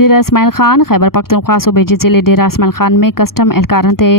डेरा इस्माइल खान खैबर पख्तूनख्वा सूबे जे ज़िले डेरा इस्माइल खान में कस्टम एहलकारनि ते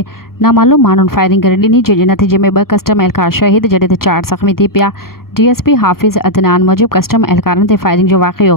नामालूम माण्हुनि फायरिंग करे ॾिनी, जंहिंजे नतीजे में 2 कस्टम एहलकार शहीद जॾहिं त 4 ज़ख़्मी थी पिया। DSP हाफ़िज़ अदनान मूजिब कस्टम एहलकारनि ते फायरिंग जो वाक़ियो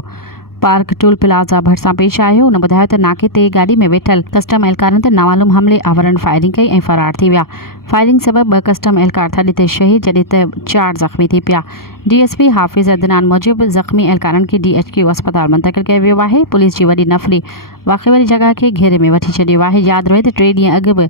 पार्क टूल प्लाज़ा भरिसां पेश आयो। उन ॿुधायो त नाके ते गाॾी में वेठल कस्टम एहलकारनि ते नामालूम हमले आवरनि फायरिंग कई ऐं फ़रार थी विया। फायरिंग सबबि 2 कस्टम एहलकार थॾे ते शहीद जॾहिं त 4 ज़ख़्मी थी पिया। DSP हाफ़िज़ अदनान मूजिब ज़ख़्मी एहलकारनि खे DHQ अस्पताल मुंतक़िल कयो वियो आहे। पुलिस जी वॾी नफ़री वाक़िए वारी जॻह खे घेरे में वठी छॾियो आहे। यादि रहे त 3 ॾींहं अॻु बि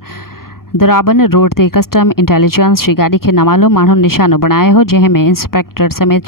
दुराबन रोड ते कस्टम इंटेलिजेंस जी गाॾी खे नामालूम माण्हुनि निशानो बणायो हो, जंहिं में इंस्पेक्टर समेत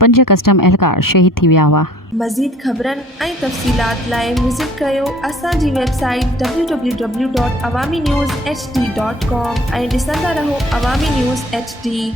5 कस्टम एहलकार शहीद थी विया हुआ। मज़ीद ख़बरनि ऐं तफ़सीलात लाइ विज़िट कयो असांजी वेबसाइट www.awamiNewsHD.com ऐं ॾिसंदा रहो अवामी न्यूज़ HD।